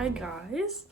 Hi guys.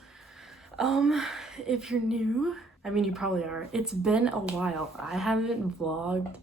If you're new, I mean you probably are. It's been a while. I haven't vlogged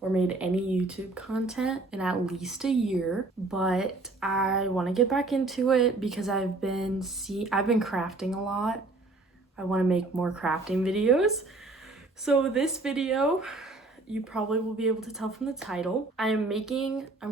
or made any YouTube content in at least a year, but I want to get back into it because I've been crafting a lot. I want to make more crafting videos. So this video, you probably will be able to tell from the title, I'm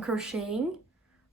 crocheting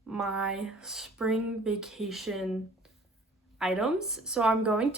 my spring vacation items. So I'm going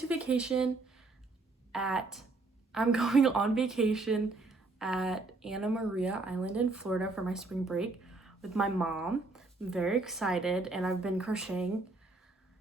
on vacation at Anna Maria Island in Florida for my spring break with my mom. I'm very excited, and I've been crocheting.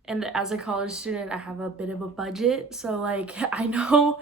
And as a college student, I have a bit of a budget. So like, I know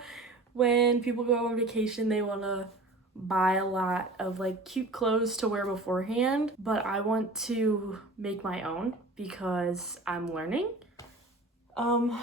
when people go on vacation, they want to buy a lot of like cute clothes to wear beforehand, but I want to make my own because I'm learning.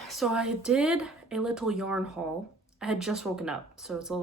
So I did a little yarn haul. I had just woken up, so it's a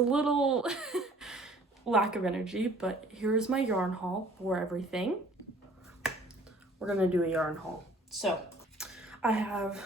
little lack of energy, but here's my yarn haul for everything. We're gonna do a yarn haul. So I have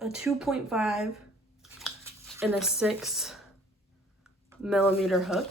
a 2.5 and a 6mm hook.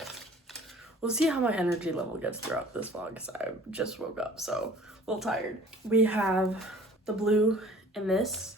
We'll see how my energy level gets throughout this vlog because I just woke up, so a little tired. We have the blue in this,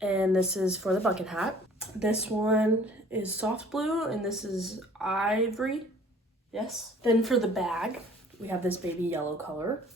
and this is for the bucket hat. This one is soft blue, and this is ivory. Yes. Then for the bag, we have this baby yellow color.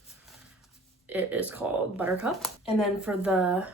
It is called Buttercup. And then for the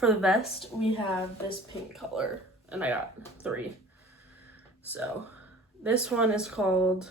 vest, we have this pink color, and I got 3. So this one is called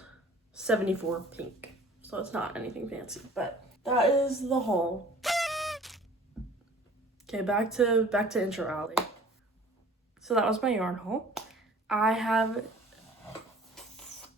74 Pink. So it's not anything fancy, but that is the haul. Okay, back to intro alley. So that was my yarn haul. I have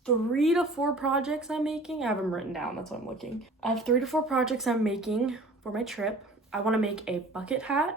3 to 4 projects I'm making. I have them written down, that's what I'm looking. I have 3 to 4 projects I'm making for my trip. I want to make a bucket hat.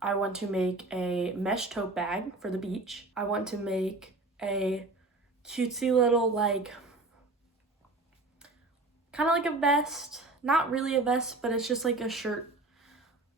I want to make a mesh tote bag for the beach. I want to make a cutesy little, like, kind of like a vest. Not really a vest, but it's just like a shirt.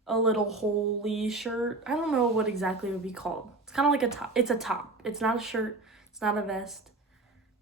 A little holy shirt. I don't know what exactly it would be called. It's kind of like a top. It's a top. It's not a shirt. It's not a vest.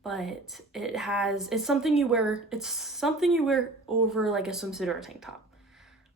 But it's something you wear. It's something you wear over like a swimsuit or a tank top.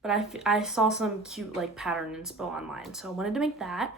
But I saw some cute like pattern inspo online, so I wanted to make that.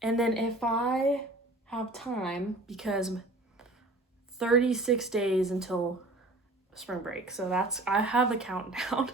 And then if I have time, because 36 days until spring break, so I have a countdown.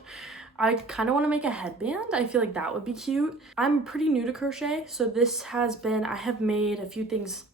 I kind of want to make a headband. I feel like that would be cute. I'm pretty new to crochet, so I have made a few things.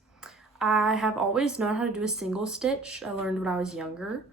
I have always known how to do a single stitch. I learned when I was younger,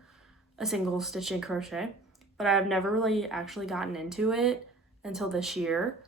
a single stitch in crochet, but I've never really actually gotten into it until this year.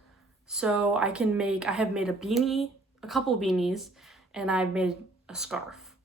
So I have made a beanie, a couple beanies, and I've made a scarf.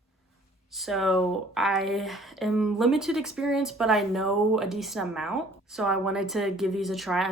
So I am limited experience, but I know a decent amount. So I wanted to give these a try. I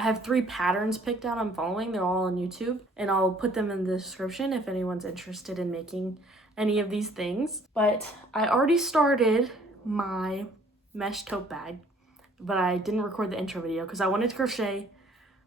have 3 patterns picked out I'm following. They're all on YouTube, and I'll put them in the description if anyone's interested in making any of these things. But I already started my mesh tote bag, but I didn't record the intro video because I wanted to crochet,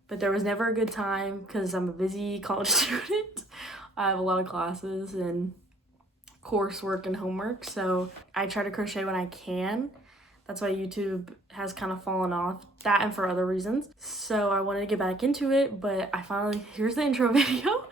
but there was never a good time because I'm a busy college student. I have a lot of classes and coursework and homework, so I try to crochet when I can. That's why YouTube has kind of fallen off, that and for other reasons. So I wanted to get back into it, but here's the intro video.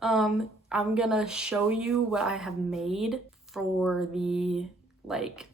I'm gonna show you what I have made for the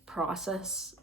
process,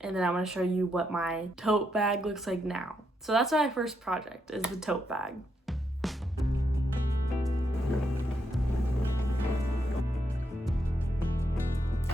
and then I'm gonna show you what my tote bag looks like now. So that's my first project, is the tote bag.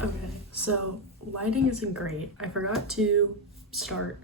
Okay, so lighting isn't great. I forgot to start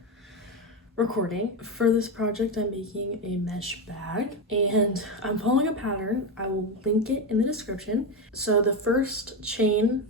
recording. For this project, I'm making a mesh bag, and I'm following a pattern. I will link it in the description. So the first chain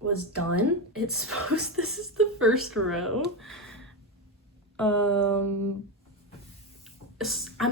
was done. This is the first row. I'm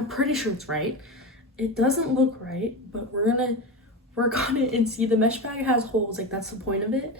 pretty sure it's right. It doesn't look right, but we're gonna work on it and see. The mesh bag has holes, like that's the point of it.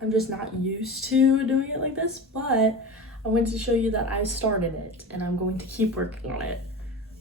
I'm just not used to doing it like this, but I wanted to show you that I started it and I'm going to keep working on it.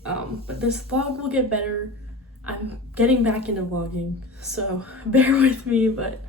But this vlog will get better. I'm getting back into vlogging, so bear with me, but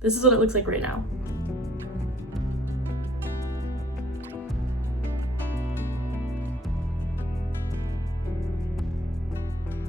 this is what it looks like right now.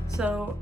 So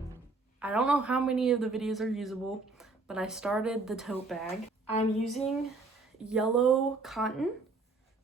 I don't know how many of the videos are usable, but I started the tote bag. I'm using yellow cotton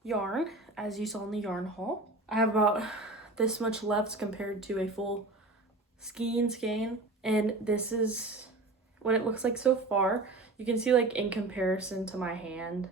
yarn, as you saw in the yarn haul. I have about this much left compared to a full skein, and this is what it looks like so far. You can see, like, in comparison to my hand,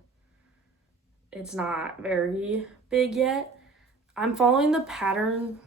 it's not very big yet. I'm following the pattern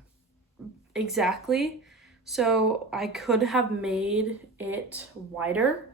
exactly, so I could have made it wider,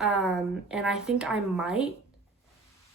and I think I might,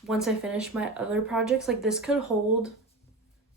once I finish my other projects. Like, this could hold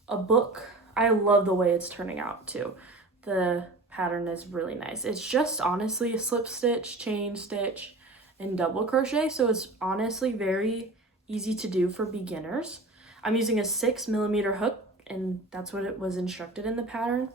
a book. I love the way it's turning out too. The pattern is really nice. It's just honestly a slip stitch, chain stitch, and double crochet, so it's honestly very easy to do for beginners. I'm using a 6mm hook, and that's what it was instructed in the pattern.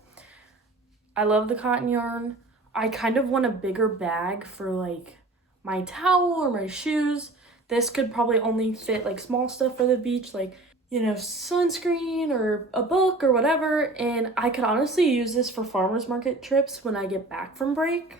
I love the cotton yarn. I kind of want a bigger bag for like my towel or my shoes. This could probably only fit like small stuff for the beach, like, you know, sunscreen or a book or whatever. And I could honestly use this for farmers market trips when I get back from break,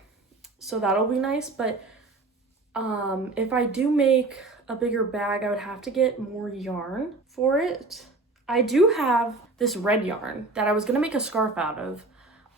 so that'll be nice. But if I do make a bigger bag, I would have to get more yarn for it. I do have this red yarn that I was gonna make a scarf out of,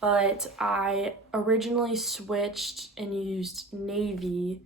but I originally switched and used navy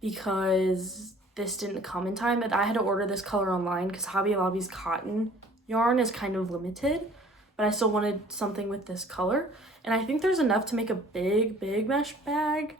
because this didn't come in time, and I had to order this color online because Hobby Lobby's cotton yarn is kind of limited, but I still wanted something with this color. And I think there's enough to make a big mesh bag,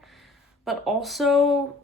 but also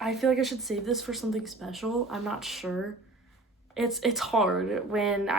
I feel like I should save this for something special. I'm not sure. It's hard when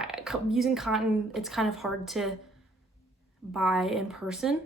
using cotton. It's kind of hard to buy in person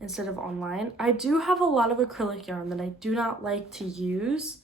instead of online. I do have a lot of acrylic yarn that I do not like to use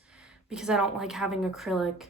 because I don't like having acrylic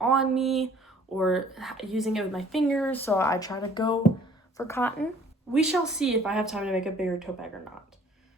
on me or using it with my fingers, so I try to go for cotton. We shall see if I have time to make a bigger tote bag or not,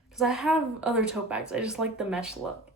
because I have other tote bags. I just like the mesh look.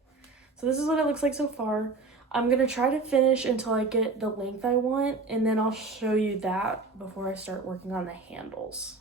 So this is what it looks like so far. I'm gonna try to finish until I get the length I want, and then I'll show you that before I start working on the handles.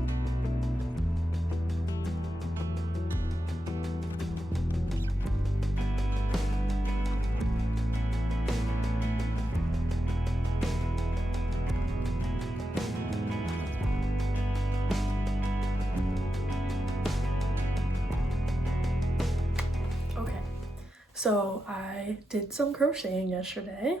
So I did some crocheting yesterday.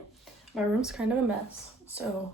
My room's kind of a mess, so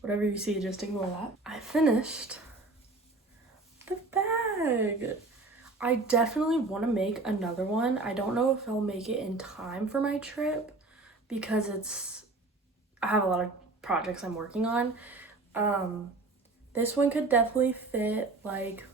whatever you see, just ignore that. I finished the bag. I definitely want to make another one. I don't know if I'll make it in time for my trip because I have a lot of projects I'm working on. This one could definitely fit like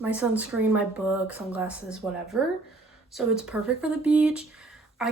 my sunscreen, my book, sunglasses, whatever. So it's perfect for the beach. I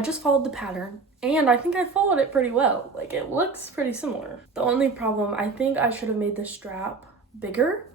just followed the pattern, and I think I followed it pretty well. Like, it looks pretty similar. The only problem, I think I should have made the strap bigger.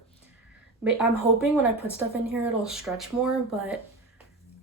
I'm hoping when I put stuff in here, it'll stretch more, but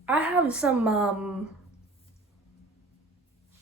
I have some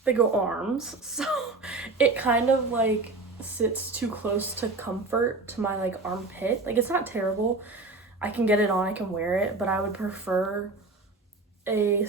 bigger arms, so it kind of like sits too close to comfort to my like armpit. Like, it's not terrible. I can get it on, I can wear it, but I would prefer a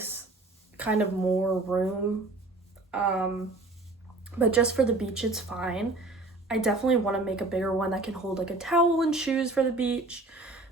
kind of more room, but just for the beach it's fine. I definitely want to make a bigger one that can hold like a towel and shoes for the beach,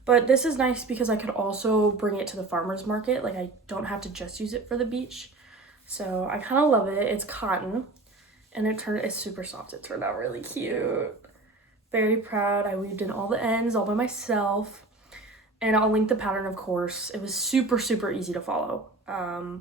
but this is nice because I could also bring it to the farmer's market. Like, I don't have to just use it for the beach, so I kind of love it. It's cotton, and it's super soft. It turned out really cute. Very proud. I weaved in all the ends all by myself. And I'll link the pattern, of course. It was super easy to follow.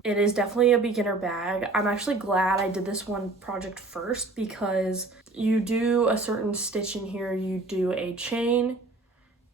It is definitely a beginner bag. I'm actually glad I did this one project first because you do a certain stitch in here. You do a chain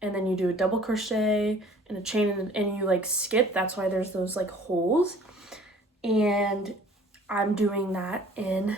and then you do a double crochet and a chain and you like skip. That's why there's those like holes. And I'm doing that in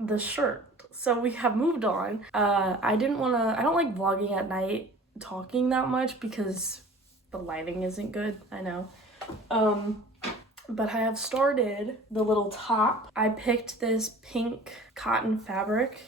the shirt. So we have moved on. I don't like vlogging at night talking that much because the lighting isn't good, I know. But I have started the little top. I picked this pink cotton fabric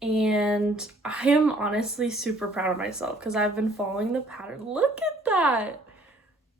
and I am honestly super proud of myself because I've been following the pattern. Look at that!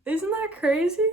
Isn't that crazy?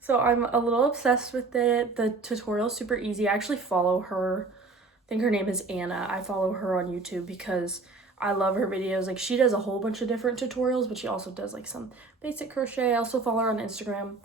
So I'm a little obsessed with it. The tutorial's super easy. I actually follow her. I think her name is Anna. I follow her on YouTube because I love her videos. Like, she does a whole bunch of different tutorials, but she also does like some basic crochet. I also follow her on Instagram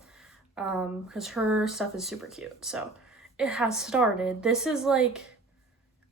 because her stuff is super cute. So it has started. This is like,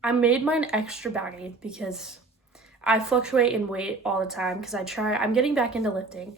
I made mine extra baggy because I fluctuate in weight all the time because I'm getting back into lifting.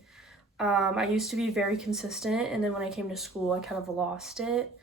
I used to be very consistent, and then when I came to school, I kind of lost it.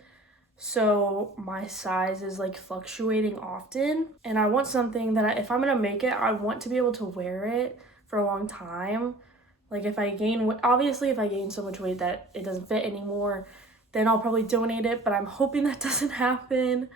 So my size is like fluctuating often, and I want something that if I'm gonna make it, I want to be able to wear it for a long time. Like if I gain so much weight that it doesn't fit anymore, then I'll probably donate it, but I'm hoping that doesn't happen.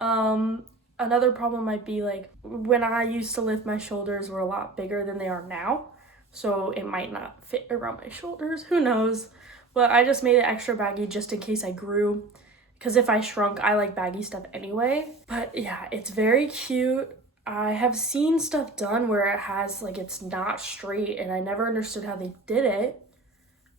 Another problem might be like when I used to lift, my shoulders were a lot bigger than they are now. So it might not fit around my shoulders, who knows? But I just made it extra baggy just in case I grew. Because if I shrunk, I like baggy stuff anyway. But yeah, it's very cute. I have seen stuff done where it has, like, it's not straight, and I never understood how they did it.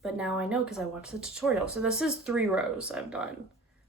But now I know because I watched the tutorial. So this is 3 rows I've done.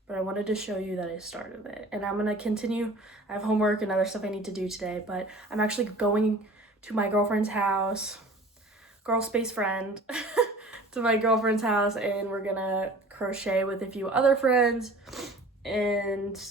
But I wanted to show you that I started it. And I'm going to continue. I have homework and other stuff I need to do today. But I'm actually going to my girlfriend's house. Girl space friend to my girlfriend's house, and we're gonna crochet with a few other friends, and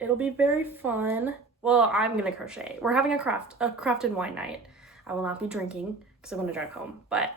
it'll be very fun. Well, I'm gonna crochet. We're having a craft and wine night. I will not be drinking because I want to drive home, but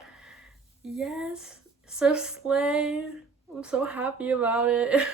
yes, so slay. I'm so happy about it.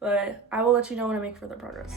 But I will let you know when I make further progress.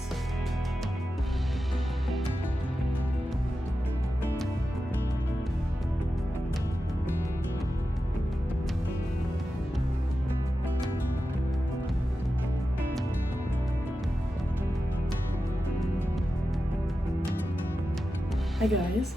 Hi guys,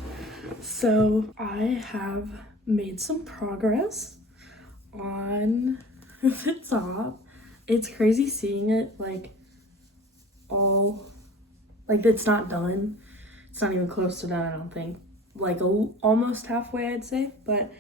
so I have made some progress on the top. It's crazy seeing it like it's not done. It's not even close to done, I don't think. Like almost halfway, I'd say. But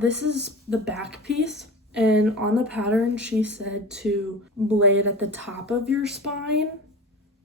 this is the back piece, and on the pattern she said to lay it at the top of your spine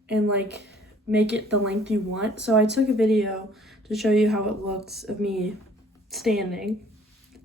and like make it the length you want. So I took a video to show you how it looks of me standing,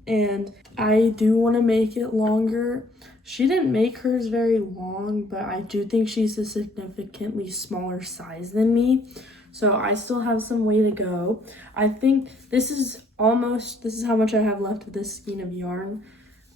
and I do want to make it longer. She didn't make hers very long, but I do think she's a significantly smaller size than me, so I still have some way to go. I think this is how much I have left of this skein of yarn.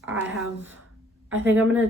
I think I'm gonna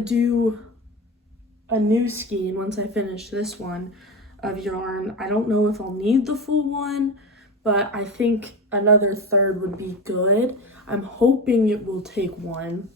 do a new skein once I finish this one of yarn. I don't know if I'll need the full one, but I think another third would be good. I'm hoping it will take one.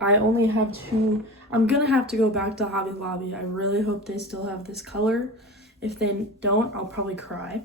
I only have 2. I'm gonna have to go back to Hobby Lobby. I really hope they still have this color. If they don't, I'll probably cry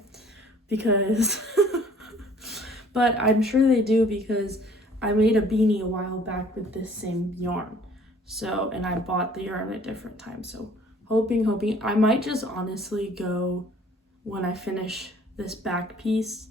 because but I'm sure they do because I made a beanie a while back with this same yarn. So, and I bought the yarn at different times. So hoping. I might just honestly go when I finish this back piece,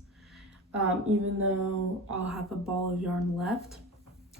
even though I'll have a ball of yarn left,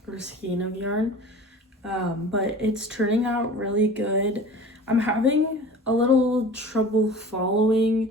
or a skein of yarn. But it's turning out really good. I'm having a little trouble following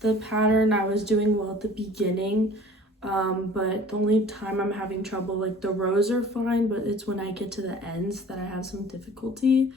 the pattern. I was doing well at the beginning, but the only time I'm having trouble, like the rows are fine, but it's when I get to the ends that I have some difficulty,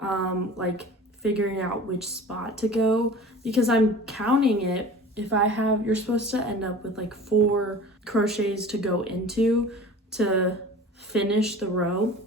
like figuring out which spot to go, because I'm counting it. You're supposed to end up with like 4 crochets to go into to finish the row,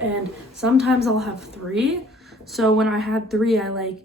and sometimes I'll have 3. So when I had 3, I like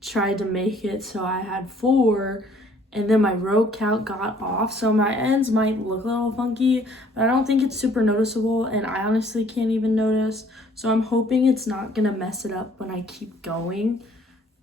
tried to make it so I had 4, and then my row count got off, so my ends might look a little funky, but I don't think it's super noticeable, and I honestly can't even notice. So I'm hoping it's not gonna mess it up when I keep going.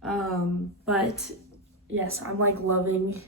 But yes, I'm like loving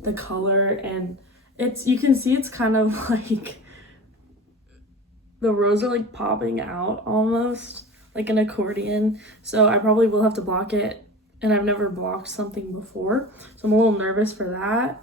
the color, and you can see it's kind of like the rows are like popping out almost like an accordion. So I probably will have to block it, and I've never blocked something before, so I'm a little nervous for that,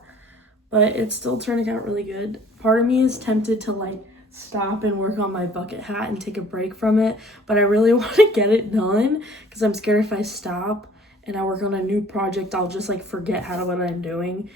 but it's still turning out really good. Part of me is tempted to like stop and work on my bucket hat and take a break from it, but I really want to get it done because I'm scared if I stop and I work on a new project, I'll just like forget what I'm doing.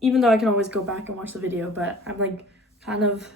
Even though I can always go back and watch the video, but I'm like kind of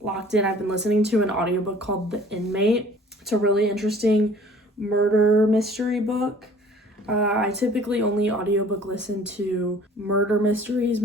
locked in. I've been listening to an audiobook called The Inmate. It's a really interesting murder mystery book. I typically only audiobook listen to murder mysteries,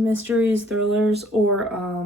thrillers, or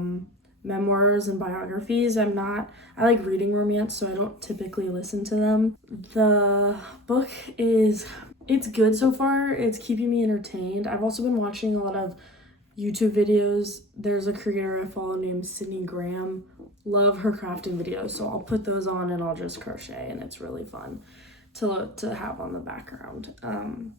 memoirs and biographies. I like reading romance, so I don't typically listen to them. The book it's good so far. It's keeping me entertained. I've also been watching a lot of YouTube videos. There's a creator I follow named Sydney Graham. Love her crafting videos, so I'll put those on and I'll just crochet, and it's really fun to have on the background.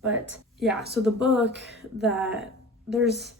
But yeah, so the book, that there's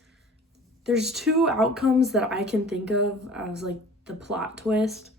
2 outcomes that I can think of as like the plot twist,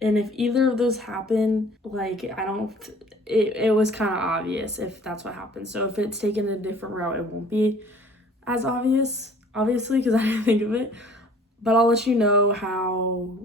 and if either of those happen, like it was kind of obvious if that's what happened. So if it's taken a different route, it won't be as obvious, obviously, because I didn't think of it. But I'll let you know how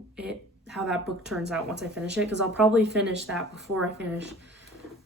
that book turns out once I finish it, because I'll probably finish that before I finish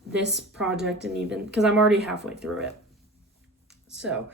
this project, and even because I'm already halfway through it. So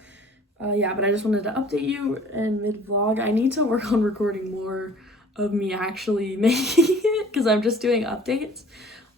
yeah, but I just wanted to update you in mid-vlog. I need to work on recording more of me actually making it, because I'm just doing updates.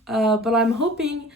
But I'm hoping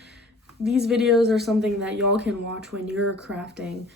these videos are something that y'all can watch when you're crafting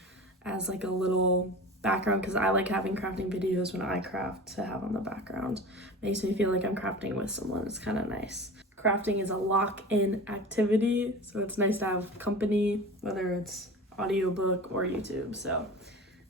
as like a little background, because I like having crafting videos when I craft to have on the background. Makes me feel like I'm crafting with someone. It's kind of nice. Crafting is a lock-in activity, so it's nice to have company, whether it's audiobook or YouTube. So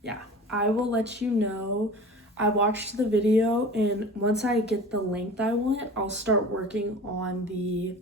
yeah, I will let you know. I watched the video, and once I get the length I want, I'll start working on the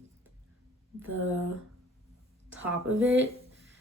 top of it.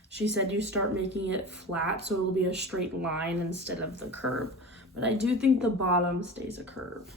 She said you start making it flat so it'll be a straight line instead of the curve, but I do think the bottom stays a curve.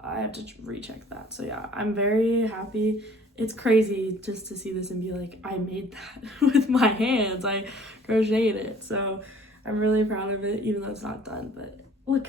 I have to recheck that. So yeah, I'm very happy. It's crazy just to see this and be like, I made that with my hands. I crocheted it. So I'm really proud of it, even though it's not done. But look,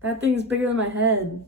that thing's bigger than my head.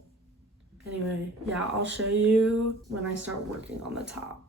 Anyway, yeah, I'll show you when I start working on the top.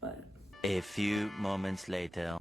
But a few moments later.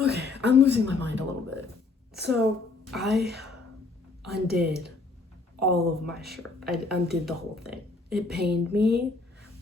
Okay, I'm losing my mind a little bit. So I undid all of my shirt. I undid the whole thing. It pained me,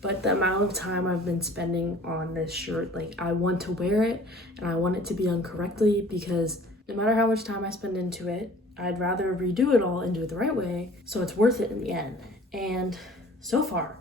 but the amount of time I've been spending on this shirt, like I want to wear it and I want it to be done correctly, because no matter how much time I spend into it, I'd rather redo it all and do it the right way so it's worth it in the end. And so far,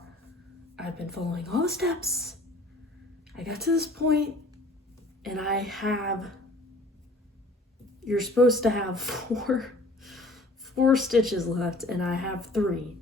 I've been following all the steps. I got to this point, and you're supposed to have four stitches left, and I have 3.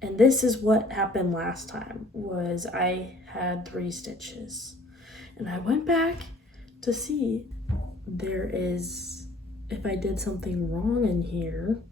And this is what happened last time, was I had 3 stitches. And I went back to see if I did something wrong in here,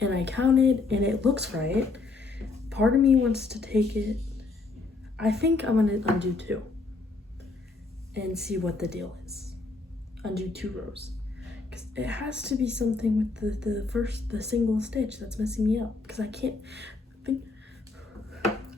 and I counted and it looks right. Part of me wants to take it. I think I'm gonna undo 2 and see what the deal is. Undo 2 rows. Because it has to be something with the single stitch that's messing me up. Because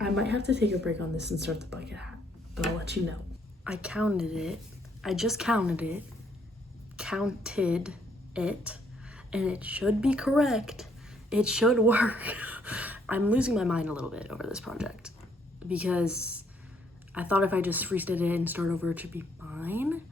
I might have to take a break on this and start the bucket hat, but I'll let you know. I counted it. I just counted it, and it should be correct. It should work. I'm losing my mind a little bit over this project because I thought if I just freestitched it and start over, it should be fine.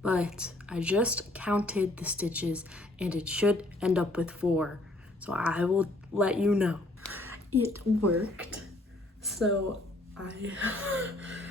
But I just counted the stitches and it should end up with 4. So I will let you know. It worked. So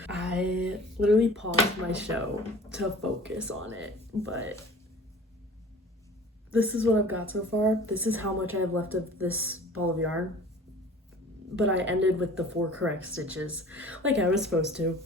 I literally paused my show to focus on it, but this is what I've got so far. This is how much I have left of this ball of yarn, but I ended with the 4 correct stitches like I was supposed to,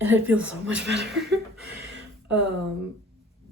and it feels so much better.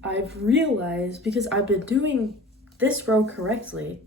I've realized, because I've been doing this row correctly,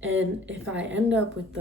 and if I end up with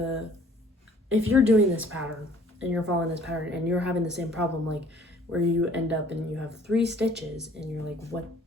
if you're doing this pattern and you're following this pattern and you're having the same problem, like where you end up and you have 3 stitches and you're like,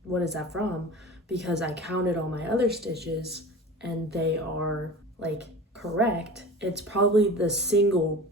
what is that from? Because I counted all my other stitches and they are like correct, it's probably the single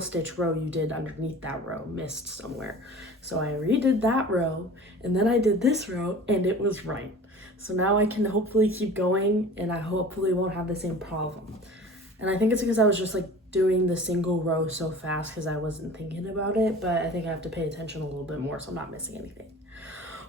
stitch row you did underneath that row missed somewhere. So I redid that row, and then I did this row, and it was right. So now I can hopefully keep going, and I hopefully won't have the same problem. And I think it's because I was just like doing the single row so fast because I wasn't thinking about it, but I think I have to pay attention a little bit more so I'm not missing anything.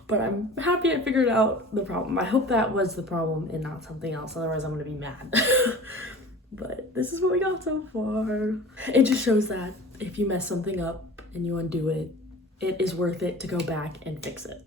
But I'm happy I figured out the problem. I hope that was the problem and not something else, otherwise I'm gonna be mad. But this is what we got so far. It just shows that if you mess something up and you undo it, it is worth it to go back and fix it.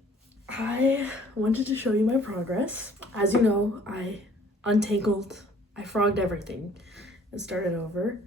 I wanted to show you my progress. As you know, I untangled, I frogged everything and started over.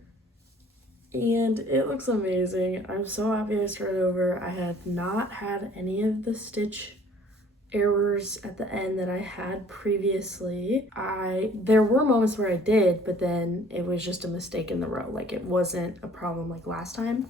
And it looks amazing. I'm so happy I started over. I have not had any of the stitch errors at the end that I had previously. There were moments where I did, but then it was just a mistake in the row. Like it wasn't a problem like last time.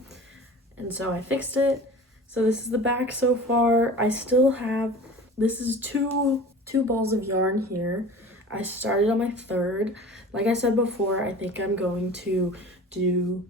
And so I fixed it. So this is the back so far. I still have, this is two balls of yarn here. I started on my 3rd. Like I said before, I think I'm going to do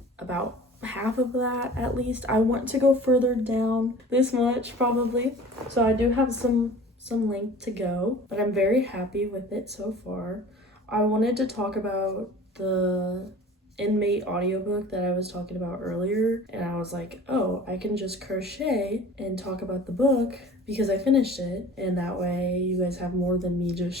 about half of that at least. I want to go further down, this much probably. So I do have some length to go, but I'm very happy with it so far. I wanted to talk about the inmate audiobook that I was talking about earlier, and I was like, oh, I can just crochet and talk about the book because I finished it, and that way you guys have more than me just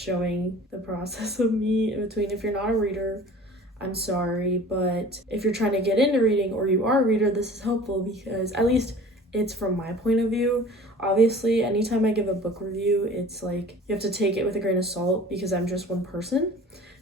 showing the process of me in between. If you're not a reader, I'm sorry, but if you're trying to get into reading or you are a reader, this is helpful because at least it's from my point of view. Obviously, anytime I give a book review, it's like you have to take it with a grain of salt because I'm just one person,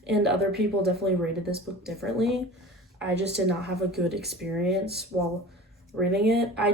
and other people definitely rated this book differently. I just did not have a good experience while reading it. I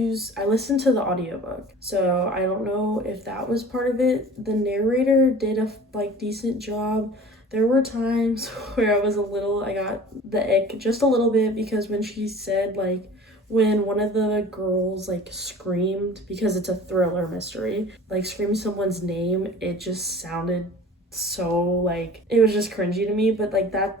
listened to the audiobook, so I don't know if that was part of it. The narrator did a decent job. There were times where I got the ick just a little bit because when she said, like, when one of the girls, like, screamed, because it's a thriller mystery, like, screamed someone's name, it just sounded so, like, it was just cringy to me, but, like, that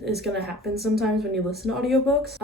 is gonna happen sometimes when you listen to audiobooks.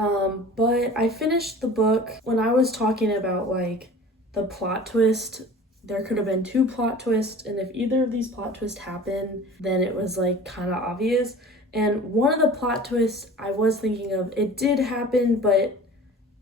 But I finished the book. When I was talking about, like, the plot twist, there could have been 2 plot twists, and if either of these plot twists happened, then it was like kind of obvious. And one of the plot twists I was thinking of, it did happen, but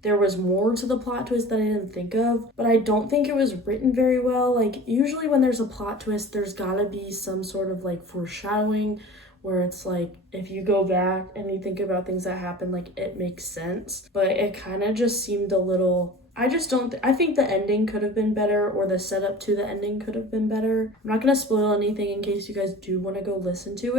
there was more to the plot twist that I didn't think of. But I don't think it was written very well. Like usually when there's a plot twist, there's gotta be some sort of like foreshadowing where it's like if you go back and you think about things that happen, like it makes sense. But it kind of just seemed a little, I think the ending could have been better, or the setup to the ending could have been better. I'm not going to spoil anything in case you guys do want to go listen to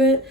it.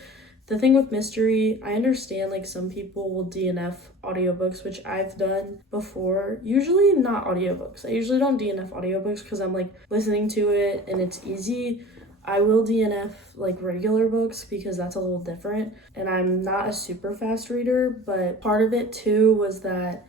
The thing with mystery, I understand like some people will DNF audiobooks, which I've done before. Usually not audiobooks. I usually don't DNF audiobooks because I'm like listening to it and it's easy. I will DNF like regular books because that's a little different. And I'm not a super fast reader, but part of it too was that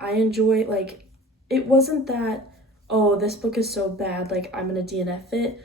I enjoy, like, it wasn't that, oh, this book is so bad, like, I'm gonna DNF it.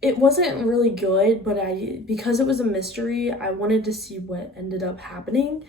It wasn't really good, but because it was a mystery, I wanted to see what ended up happening.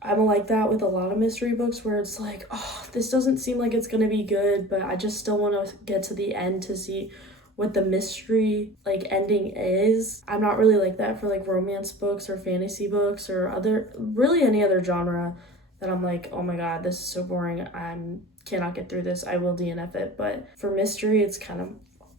I'm like that with a lot of mystery books where it's like, oh, this doesn't seem like it's gonna be good, but I just still want to get to the end to see what the mystery, like, ending is. I'm not really like that for, like, romance books or fantasy books or really any other genre that I'm like, oh my god, this is so boring, I cannot get through this, I will DNF it. But for mystery, it's kind of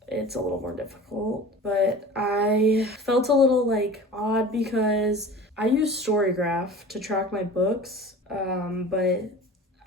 it's a little more difficult. But I felt a little like odd because I use Storygraph to track my books, but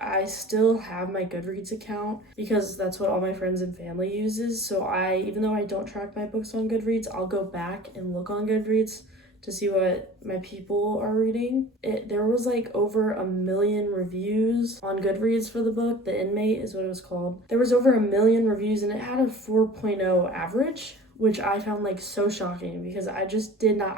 I still have my Goodreads account because that's what all my friends and family uses. So even though I don't track my books on Goodreads, I'll go back and look on Goodreads to see what my people are reading. There was like over 1 million reviews on Goodreads for the book. The Inmate is what it was called. There was over 1 million reviews and it had a 4.0 average, which I found like so shocking because I just did not.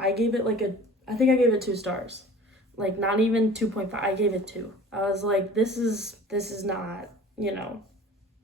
I think I gave it 2 stars. Like not even 2.5. I gave it 2. I was like, this is not,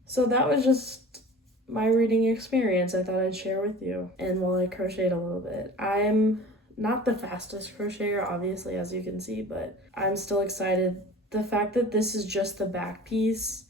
So that was just my reading experience I thought I'd share with you. And while I crocheted a little bit, I'm not the fastest crocheter, obviously, as you can see, but I'm still excited. The fact that this is just the back piece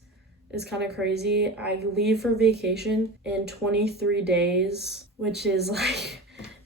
is kind of crazy. I leave for vacation in 23 days, which is like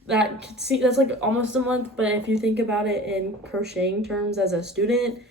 that's like almost a month, but if you think about it in crocheting terms as a student,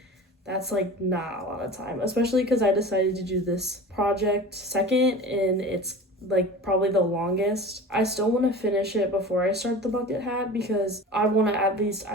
that's like not a lot of time, especially because I decided to do this project second and it's like probably the longest. I still want to finish it before I start the bucket hat because I'd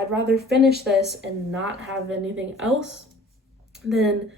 rather finish this and not have anything else than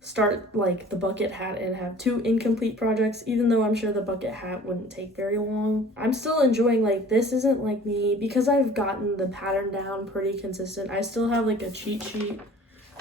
start like the bucket hat and have 2 incomplete projects, even though I'm sure the bucket hat wouldn't take very long. I'm still enjoying like this isn't like me because I've gotten the pattern down pretty consistent. I still have like a cheat sheet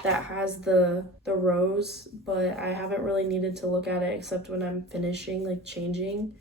that has the rows, but I haven't really needed to look at it except when I'm finishing like changing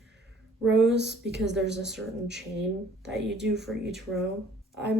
rows because there's a certain chain that you do for each row. I've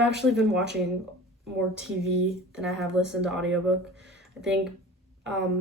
actually been watching more TV than I have listened to audiobook. I think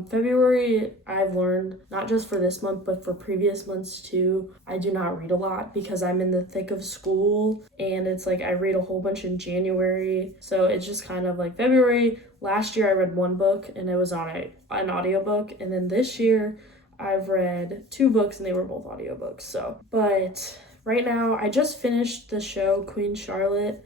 February, I've learned, not just for this month, but for previous months too, I do not read a lot because I'm in the thick of school and it's like I read a whole bunch in January. So it's just kind of like February. Last year I read 1 book and it was on an audiobook. And then this year I've read 2 books and they were both audiobooks. But right now I just finished the show Queen Charlotte.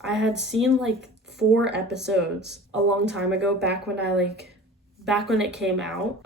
I had seen like 4 episodes a long time ago back when it came out.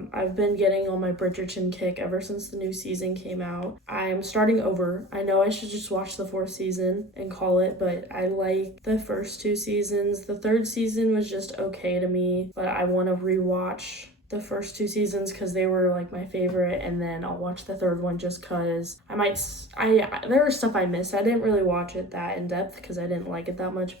I've been getting on my Bridgerton kick ever since the new season came out. I'm starting over. I know I should just watch the 4th season and call it, but I like the first 2 seasons. The 3rd season was just okay to me, but I want to rewatch the first 2 seasons because they were like my favorite, and then I'll watch the 3rd one just because there was stuff I missed. I didn't really watch it that in depth because I didn't like it that much,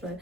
but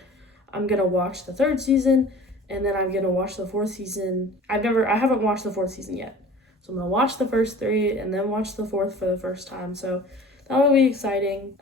I'm gonna watch the 3rd season and then I'm gonna watch the 4th season. I haven't watched the 4th season yet, so I'm gonna watch the first 3 and then watch the 4th for the first time, so that will be exciting.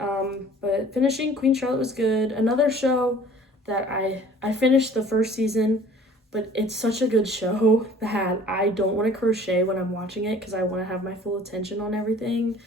But finishing Queen Charlotte was good. Another show that I finished the 1st season, but it's such a good show that I don't want to crochet when I'm watching it because I want to have my full attention on everything.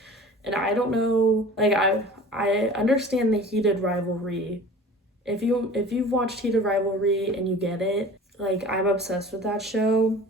And I don't know, like I understand the heated rivalry. If you've watched Heated Rivalry and you get it, like I'm obsessed with that show,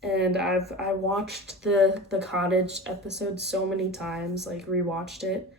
and I watched the cottage episode so many times, like rewatched it,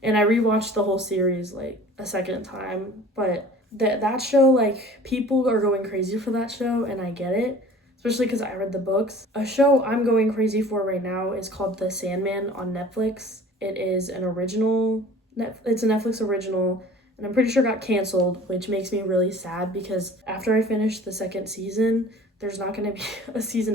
and I rewatched the whole series like a second time. But that show, like people are going crazy for that show, and I get it, especially because I read the books. A show I'm going crazy for right now is called The Sandman on Netflix. It is an original. It's a Netflix original. And I'm pretty sure got canceled, which makes me really sad because after I finish the 2nd season, there's not going to be a season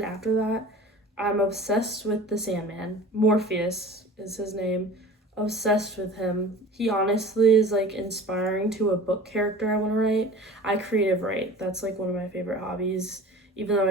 after that. I'm obsessed with the Sandman. Morpheus is his name. Obsessed with him. He honestly is like inspiring to a book character I want to write. I creative write. That's like one of my favorite hobbies. Even though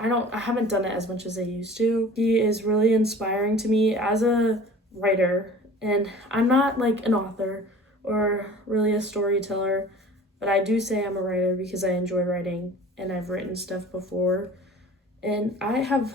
I haven't done it as much as I used to. He is really inspiring to me as a writer. And I'm not like an author or really a storyteller, but I do say I'm a writer because I enjoy writing and I've written stuff before. And I have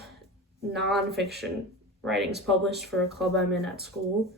nonfiction writings published for a club I'm in at school,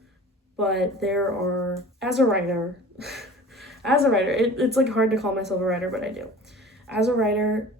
but as a writer, it's like hard to call myself a writer, but I do. As a writer,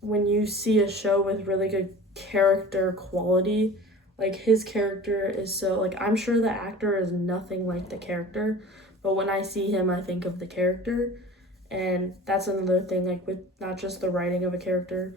when you see a show with really good character quality, like his character is so, like I'm sure the actor is nothing like the character, but when I see him, I think of the character. And that's another thing, like with not just the writing of a character,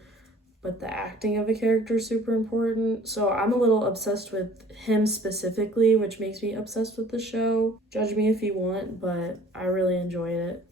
but the acting of a character is super important. So I'm a little obsessed with him specifically, which makes me obsessed with the show. Judge me if you want, but I really enjoyed it.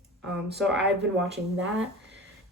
So I've been watching that,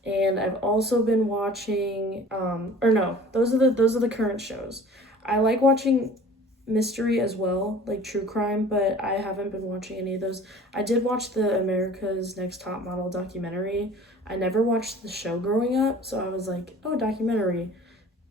and I've also been watching or no, those are the current shows. I like watching mystery as well, like true crime, but I haven't been watching any of those. I did watch the America's Next Top Model documentary. I never watched the show growing up, so I was like, oh, documentary.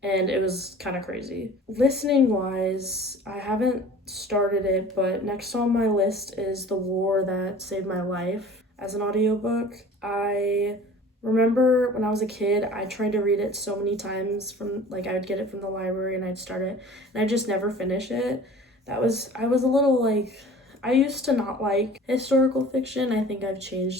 And it was kind of crazy. Listening wise, I haven't started it, but next on my list is The War That Saved My Life as an audiobook. I remember when I was a kid, I tried to read it so many times from, like, I would get it from the library and I'd start it, and I just never finish it. I was a little like, I used to not like historical fiction. I think I've changed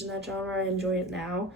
in that genre. I enjoy it now.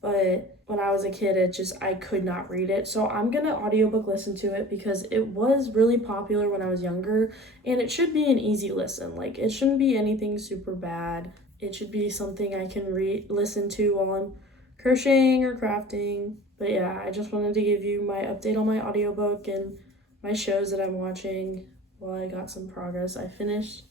But when I was a kid, I could not read it. So I'm gonna audiobook listen to it because it was really popular when I was younger, and it should be an easy listen. Like, it shouldn't be anything super bad. It should be something I can listen to while I'm crocheting or crafting. But yeah, I just wanted to give you my update on my audiobook and my shows that I'm watching while I got some progress. I finished,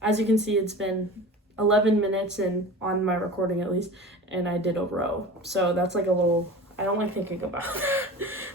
as you can see, it's been 11 minutes and on my recording at least, and I did a row. So that's like a little, I don't like thinking about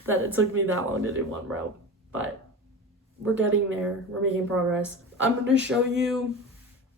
that it took me that long to do one row, but we're getting there. We're making progress. I'm going to show you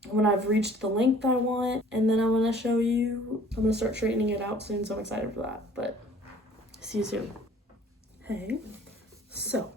when I've reached the length I want, and then I'm going to show you, I'm going to start straightening it out soon, so I'm excited for that, but see you soon. Hey, so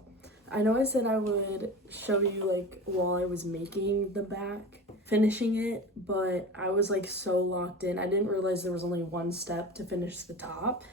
I know I said I would show you like while I was making the back, finishing it, but I was like so locked in. I didn't realize there was only one step to finish the top,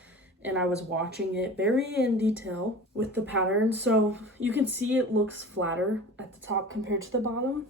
and I was watching it very in detail with the pattern. So you can see it looks flatter at the top compared to the bottom.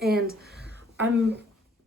And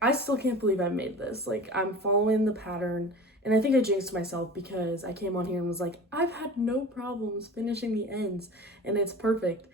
I still can't believe I made this. Like, I'm following the pattern. And I think I jinxed myself because I came on here and was like, I've had no problems finishing the ends and it's perfect.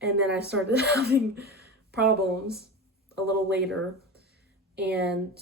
And then I started having problems a little later, and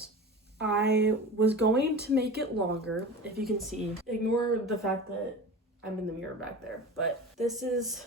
I was going to make it longer. If you can see, ignore the fact that I'm in the mirror back there, but this is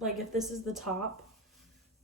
like, if this is the top,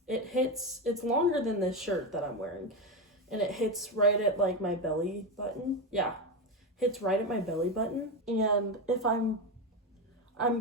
it's longer than this shirt that I'm wearing, and it hits right at like my belly button. Yeah, hits right at my belly button. And if I'm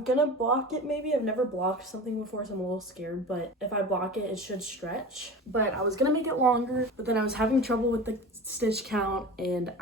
gonna block it, maybe. I've never blocked something before, so I'm a little scared, but if I block it, it should stretch. But I was gonna make it longer, but then I was having trouble with the stitch count, and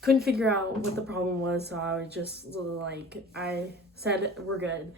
couldn't figure out what the problem was, so I was just like, I said, we're good.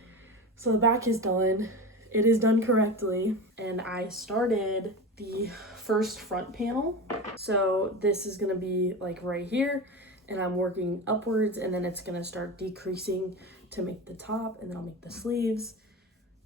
So the back is done. It is done correctly, and I started the first front panel. So this is gonna be like right here, and I'm working upwards, and then it's gonna start decreasing to make the top, and then I'll make the sleeves.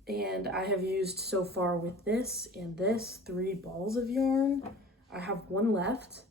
And I have used so far with this and this 3 balls of yarn. I have one left.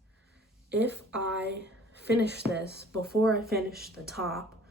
If I finish this before I finish the top,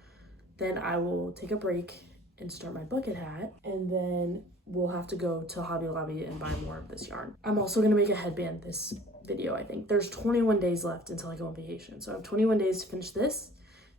then I will take a break and start my bucket hat, and then we'll have to go to Hobby Lobby and buy more of this yarn. I'm also gonna make a headband this video, I think. There's 21 days left until I go on vacation. So I have 21 days to finish this,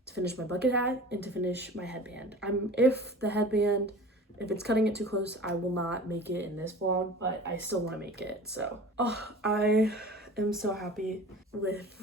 to finish my bucket hat, and to finish my headband. If it's cutting it too close, I will not make it in this vlog, but I still wanna make it, so. Oh, I am so happy with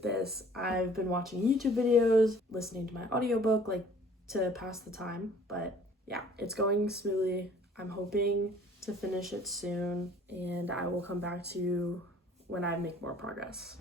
this. I've been watching YouTube videos, listening to my audiobook, like, to pass the time, but yeah, it's going smoothly. I'm hoping to finish it soon, and I will come back to you when I make more progress.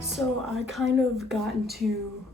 So I kind of got into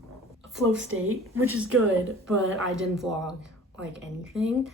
a flow state, which is good, but I didn't vlog like anything.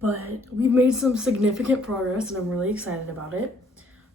But we've made some significant progress, and I'm really excited about it.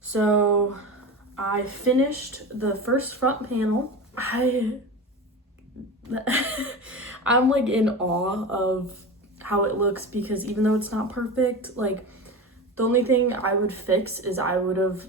So I finished the first front panel. I'm like in awe of how it looks, because even though it's not perfect, like, The only thing I would fix is I would have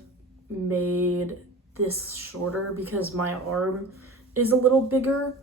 made this shorter because my arm is a little bigger.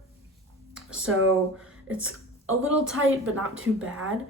So it's a little tight, but not too bad.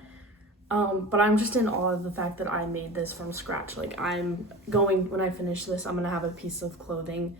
But I'm just in awe of the fact that I made this from scratch. Like when I finish this, I'm gonna have a piece of clothing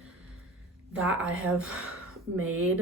that I have made.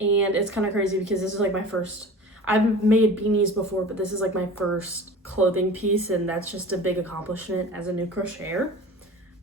And it's kind of crazy because this is like my first, I've made beanies before, but this is like my first clothing piece, and that's just a big accomplishment as a new crocheter.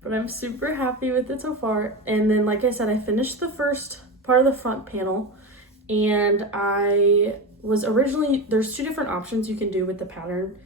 But I'm super happy with it so far. And then, like I said, I finished the first part of the front panel, and I was originally, there's two different options you can do with the pattern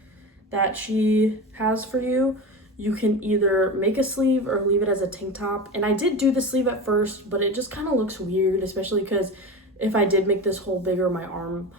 that she has for you. You can either make a sleeve or leave it as a tank top. And I did do the sleeve at first, but it just kind of looks weird, especially because if I did make this hole bigger, my arm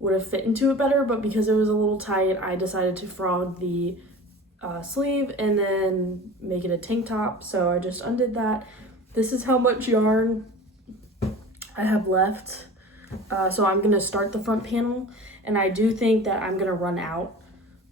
would have fit into it better. But because it was a little tight, I decided to frog the sleeve and then make it a tank top. So I just undid that. This is how much yarn I have left. So I'm gonna start the front panel, and I do think that I'm gonna run out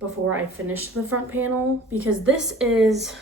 before I finish the front panel, because this is,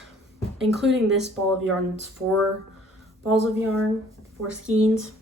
including this ball of yarn, it's 4 balls of yarn, 4 skeins.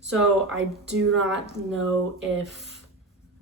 So I do not know if,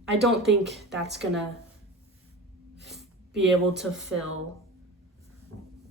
I don't think that's gonna be able to fill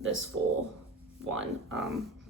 this full one.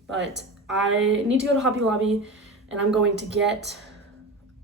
But I need to go to Hobby Lobby, and I'm going to get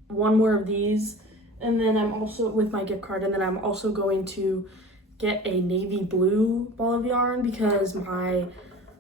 one more of these, and then I'm also with my gift card, and then I'm also going to get a navy blue ball of yarn because my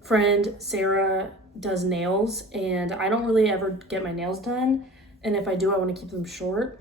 friend Sarah does nails, and I don't really ever get my nails done, and if I do, I want to keep them short.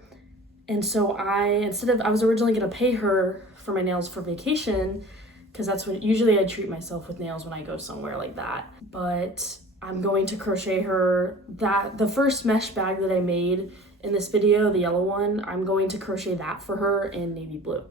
And so I was originally going to pay her for my nails for vacation, because that's when usually I treat myself with nails when I go somewhere like that. But I'm going to crochet her the first mesh bag that I made in this video, the yellow one, I'm going to crochet that for her in navy blue.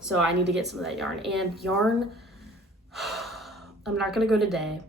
So I need to get some of that yarn. And yarn, I'm not gonna go today.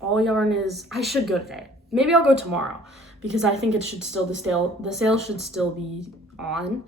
All yarn is, I should go today. Maybe I'll go tomorrow, because I think it should still, the sale should still be on.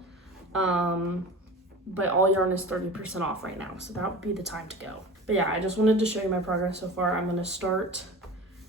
But all yarn is 30% off right now, so that would be the time to go. But yeah, I just wanted to show you my progress so far. I'm gonna start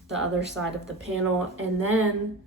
the other side of the panel, and then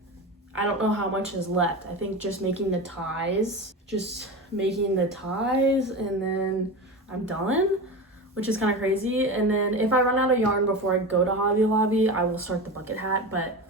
I don't know how much is left. I think just making the ties, and then I'm done, which is kind of crazy. And then if I run out of yarn before I go to Hobby Lobby, I will start the bucket hat. But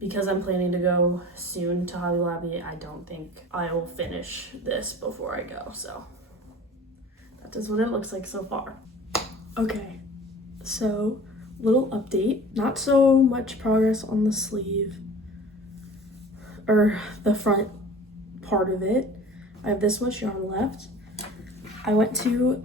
because I'm planning to go soon to Hobby Lobby, I don't think I will finish this before I go. So that is what it looks like so far. Okay, so little update. Not so much progress on the sleeve, or the front part of it. I have this much yarn left. I went to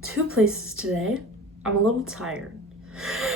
2 places today. I'm a little tired,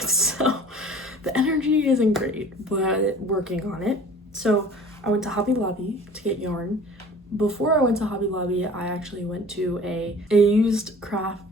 so the energy isn't great, but working on it. So I went to Hobby Lobby to get yarn. Before I went to Hobby Lobby, I actually went to a used craft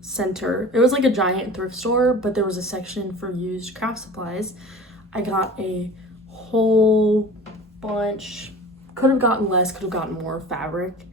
center. It was like a giant thrift store, but there was a section for used craft supplies. I got a whole bunch, could have gotten less, could have gotten more fabric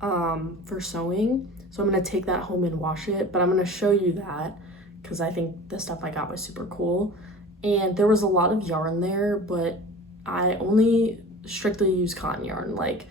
for sewing. So I'm gonna take that home and wash it, but I'm gonna show you that because I think the stuff I got was super cool. And there was a lot of yarn there, but I only strictly use cotton yarn. Like,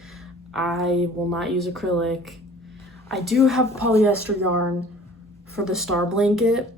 I will not use acrylic. I do have polyester yarn for the star blanket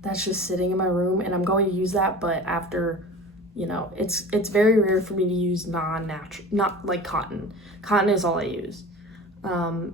that's just sitting in my room, and I'm going to use that, but after, you know, it's very rare for me to use non-natural, not like cotton. Cotton is all I use.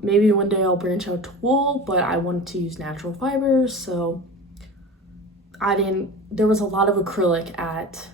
Maybe one day I'll branch out to wool, but I want to use natural fibers, so there was a lot of acrylic at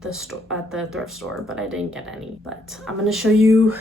the thrift store, but I didn't get any. But I'm gonna show you,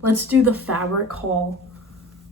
let's do the fabric haul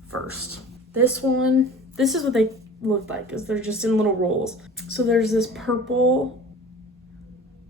first. This is what they look like, because they're just in little rolls. So there's this purple,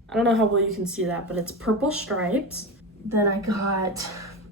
I don't know how well you can see that, but it's purple stripes. Then I got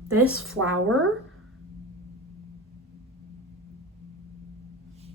this flower.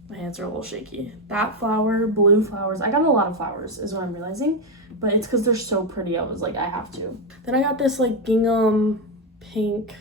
My hands are a little shaky. That flower, blue flowers. I got a lot of flowers is what I'm realizing, but it's because they're so pretty. I was like, I have to. Then I got this like gingham pink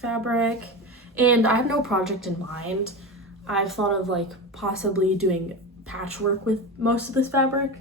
fabric. And I have no project in mind. I've thought of like possibly doing patchwork with most of this fabric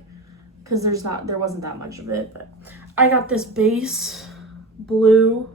because there wasn't that much of it. But I got this base blue,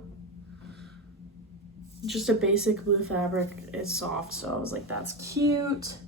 just a basic blue fabric. It's soft, so I was like, that's cute.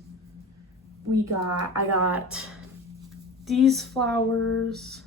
I got these flowers,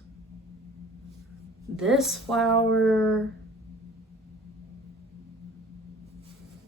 this flower.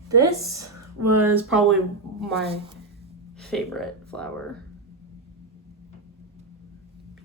This was probably my favorite flower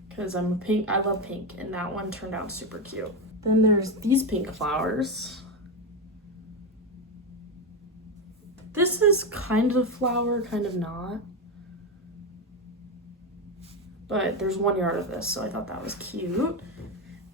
because I love pink, and that one turned out super cute. Then there's these pink flowers. This is kind of flower, kind of not. But there's 1 yard of this, so I thought that was cute.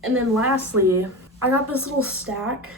And then lastly, I got this little stack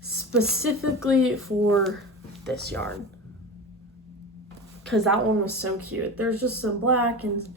specifically for this yarn because that one was so cute. There's just some black and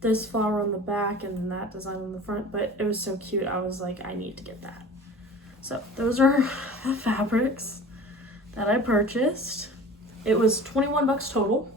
this flower on the back and then that design on the front, but it was so cute. I was like, I need to get that. So those are the fabrics that I purchased. It was 21 bucks total.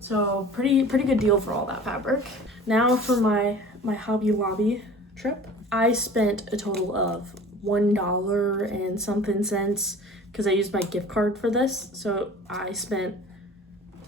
So pretty good deal for all that fabric. Now for my Hobby Lobby trip, I spent a total of $1 and something cents because I used my gift card for this. So I spent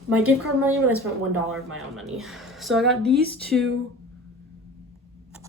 my gift card money, but I spent $1 of my own money. So I got these 2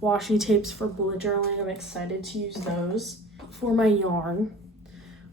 washi tapes for bullet journaling. I'm excited to use those. For my yarn,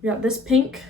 we got this pink,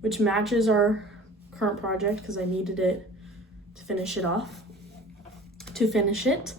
which matches our current project because I needed it to finish it.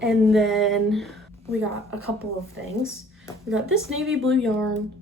And then we got a couple of things. We got this navy blue yarn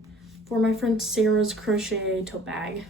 for my friend Sarah's crochet tote bag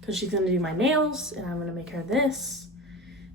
because she's gonna do my nails and I'm gonna make her this.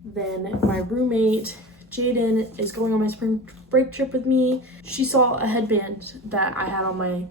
Then my roommate Jaden is going on my spring break trip with me. She saw a headband that I had on my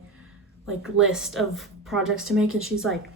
list of projects to make and she's like,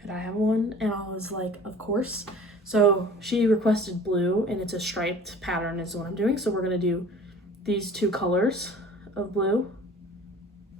could I have one? And I was like, of course. So she requested blue and it's a striped pattern is what I'm doing. So we're gonna do these 2 colors of blue.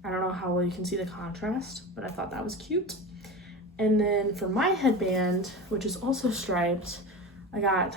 I don't know how well you can see the contrast, but I thought that was cute. And then for my headband, which is also striped, I got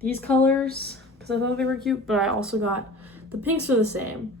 these colors because I thought they were cute, but I also got the pinks are the same,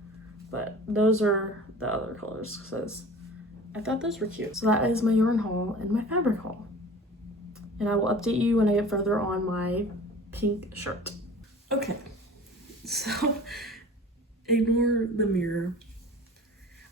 but those are the other colors because I thought those were cute. So that is my yarn haul and my fabric haul. And I will update you when I get further on my pink shirt. Okay, so ignore the mirror.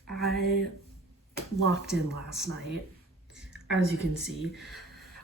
I locked in last night, as you can see.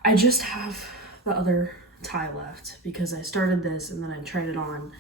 I just have the other tie left because I started this and then I tried it on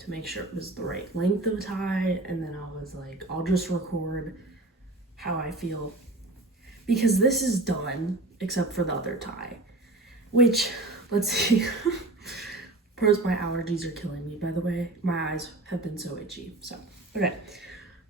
to make sure it was the right length of tie, and then I was like, I'll just record how I feel because this is done except for the other tie, which, let's see. Pros, my allergies are killing me, by the way. My eyes have been so itchy. So, okay.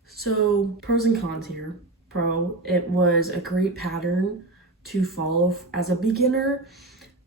So, pros and cons here. Pro, it was a great pattern to follow as a beginner.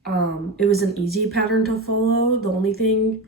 It was an easy pattern to follow. The only thing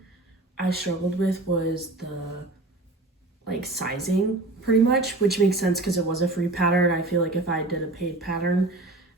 I struggled with was the sizing pretty much, which makes sense because it was a free pattern. I feel like if I did a paid pattern,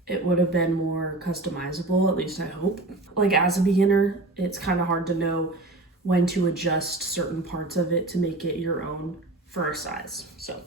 it would have been more customizable, at least I hope. As a beginner, it's kind of hard to know when to adjust certain parts of it to make it your own for a size. So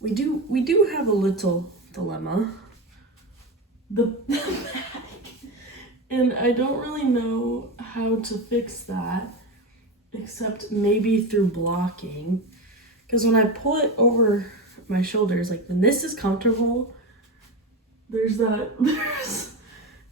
we do have a little dilemma. The bag. And I don't really know how to fix that except maybe through blocking. Because when I pull it over my shoulders, when this is comfortable,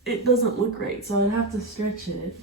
it doesn't look right, so I'd have to stretch it.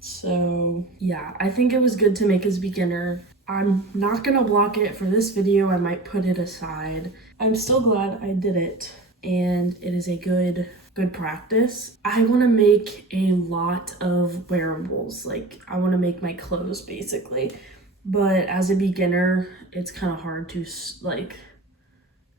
So yeah, I think it was good to make as a beginner. I'm not gonna block it for this video. I might put it aside. I'm still glad I did it, and it is a good practice. I want to make a lot of wearables. I want to make my clothes basically, but as a beginner, it's kind of hard to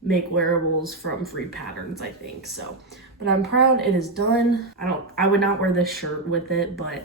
make wearables from free patterns, I think. So, but I'm proud it is done. I would not wear this shirt with it, but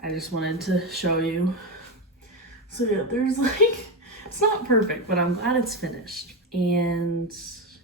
I just wanted to show you. So yeah, there's It's not perfect, but I'm glad it's finished. And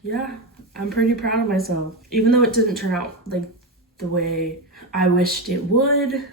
yeah, I'm pretty proud of myself. Even though it didn't turn out like the way I wished it would,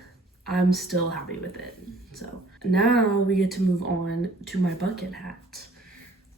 I'm still happy with it. So now we get to move on to my bucket hat.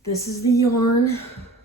This is the yarn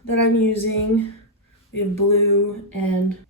that I'm using. We have blue and,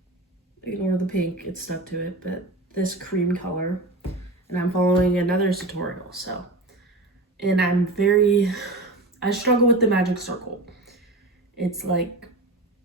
ignore the pink, it's stuck to it, but this cream color. And I'm following another tutorial, so. And I struggle with the magic circle. It's like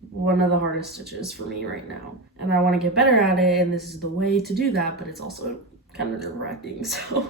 one of the hardest stitches for me right now. And I want to get better at it, and this is the way to do that, but it's also kind of nerve-wracking, so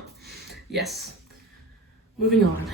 yes. Moving on.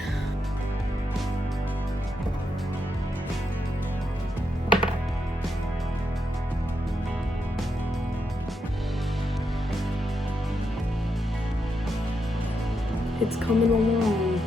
It's coming along.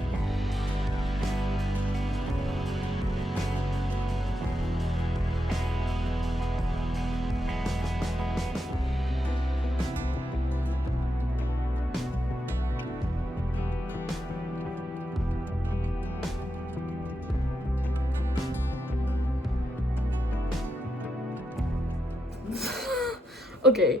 Okay,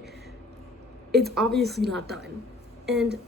it's obviously not done, and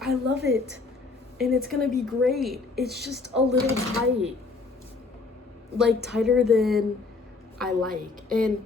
I love it, and it's gonna be great. It's just a little tight, like tighter than I like, and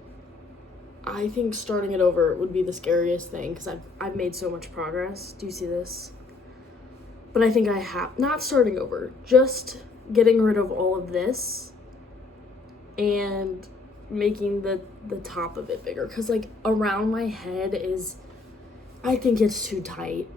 I think starting it over would be the scariest thing because I've made so much progress. Do you see this? But I think I have, not starting over, just getting rid of all of this and making the top of it bigger, because like around my head is, I think it's too tight.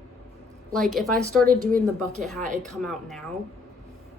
Like if I started doing the bucket hat, it'd come out now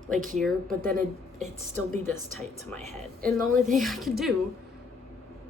like here, but then it'd still be this tight to my head, and the only thing I could do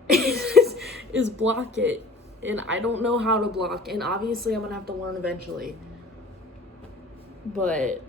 is block it, and I don't know how to block, and obviously I'm gonna have to learn eventually, but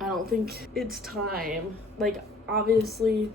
I don't think it's time. Like obviously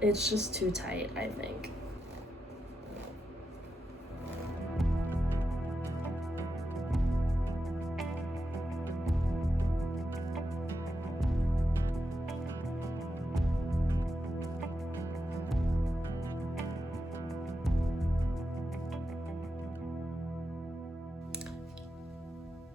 it's just too tight, I think.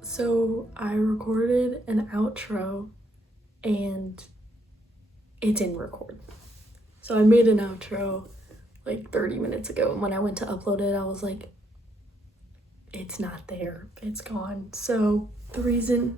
So I recorded an outro and it didn't record. So I made an outro like 30 minutes ago, and when I went to upload it, I was like, it's not there, it's gone. So the reason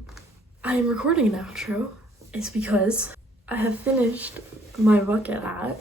I'm recording an outro is because I have finished my bucket hat.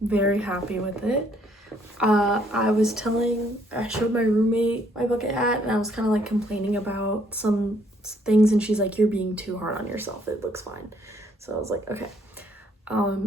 Very happy with it. I showed my roommate my bucket hat, and I was kind of like complaining about some things, and she's like, you're being too hard on yourself, it looks fine. So I was like, okay.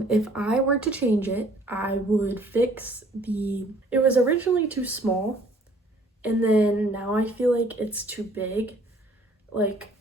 If I were to change it, I would fix it was originally too small, and then now I feel like it's too big. Like,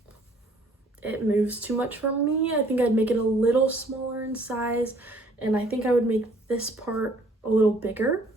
it moves too much for me. I think I'd make it a little smaller in size, and I think I would make this part a little bigger.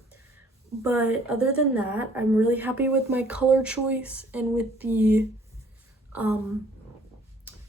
But other than that, I'm really happy with my color choice and with the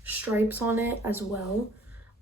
stripes on it as well.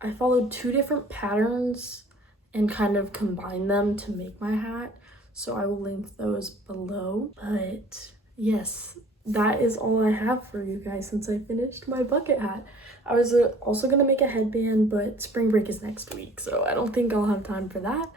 I followed 2 different patterns and kind of combined them to make my hat, so I will link those below. But yes, that is all I have for you guys since I finished my bucket hat. I was also gonna make a headband, but spring break is next week, so I don't think I'll have time for that.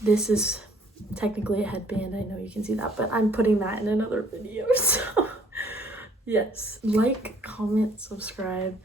This is technically a headband, I know you can see that, but I'm putting that in another video. So yes, like, comment, subscribe.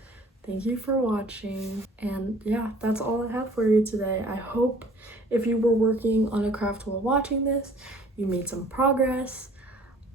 Thank you for watching, and yeah, that's all I have for you today. I hope if you were working on a craft while watching this, you made some progress.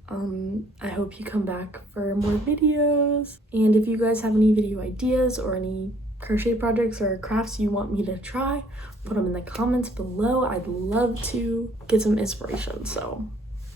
I hope you come back for more videos, and if you guys have any video ideas or any crochet projects or crafts you want me to try, put them in the comments below. I'd love to get some inspiration. So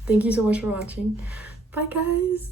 thank you so much for watching. Bye guys.